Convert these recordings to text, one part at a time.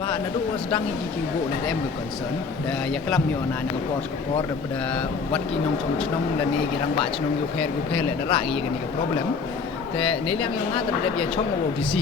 Wah, nado sedang iki go na em go concern da ya kelam yo na na kapor da wat ki nong chong chnong da ne girang ba chnong yo pher le da ra gi ni problem te ne lam yo na da ya chong wo disi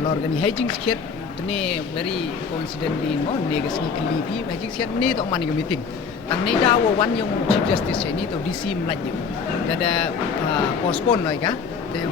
alor gani hygiene skit ne very coincidentally mo ne ga ski kli pi hygiene skit ne to man ga meeting tang ne da wo wan yung chief justice ni to disi mlaj yo da postpone noi ka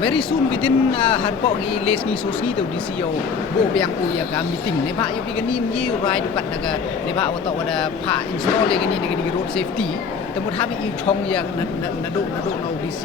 very soon within han po gi les ni so si to DCO bo biang u ya ga meeting ne ba yo bi gani mi right pat daga ne ba wa to da pa install le gani ne road safety temut habi i chong ya na do no DC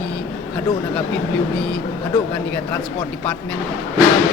hado na ga PWD hado ga ni ga transport department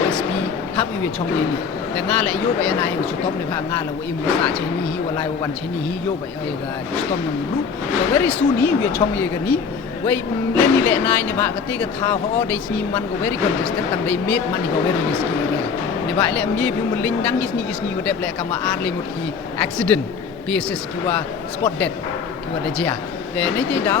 OSP habi we chong niแต่งาละโยไปนายสุตบในภาคงาละว่าอิมสาเชนีฮิวลายวันเชนีฮิโยไปgaสุตบนำรู so very soon hi we chong ye ga niเว้ยเล่นนี่แหละนายในบ้านกติกาท้าเขาได้ซีมันก็ very consistent ตั้งได้เม็ดมันก็ very risky เลยในบ้านแหละมีพิมพ์ลิงดังกิสนี่ก็ได้แหละก็มาอาร์เลยหมดที่ accident PSS คือว่า spot death คือว่าได้เจียแต่ในที่ดาว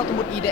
ทั้งหมดอีเด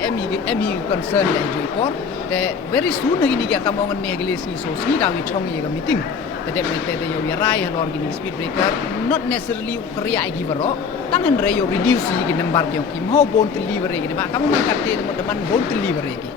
มี concern เลยจุยปอดแต่ very soon นี่นี่ก็มองกันเนี่ยก็เลยซีโซซีดาวช่องयेก็ meeting แต่เด็กในแต่ยาไรฮันอร์กิน speed breaker not necessarily กระยายกี่บรอตั้งเห็นเรย์ reduce กี่ number เกี่ยวกับhow bone delivery กี่บ้างkamu mengangkat itu teman bone delivery กี่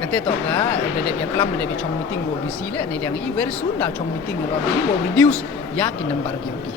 nanti toh kan ด็กyang kelam ด็กช่อง meeting บ่ดีสิแหละในเรื่องนี้ very soon ดาวช่อง meeting เราดีบ่ reduce ยากี่ number เกี่ยวกี่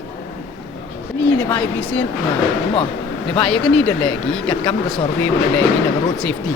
นี่ในบ้าน efficient มั้งในบ้านยังก็นี่เด็กกี่กัดกำกับ survey เด็กกี่นัก road safety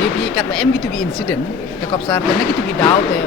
ยี่กัดว่า M gitu กี่ incident แต่กับสารแต่นั่นgitu กี่ดาวแต่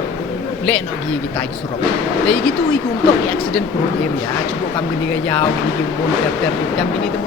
le no gi kita ki surok dai gitu ikum to accident prone area chubo kam gini ga yaw gini bon ter jam gini te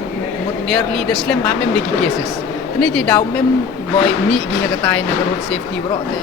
nearly the slam ba mem de ki cases tani te daw mem boy mi gi ga tai na road safety bro te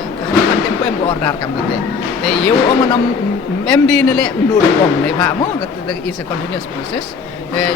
kan tempo em go order kam te te eu ong nam mem de ne le nur ong ne ba mo is a continuous process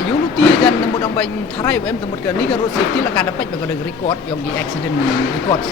you luti jan namudang ba tharai em temut ka ni ga road safety la ka dapat ba ga record yong gi accident records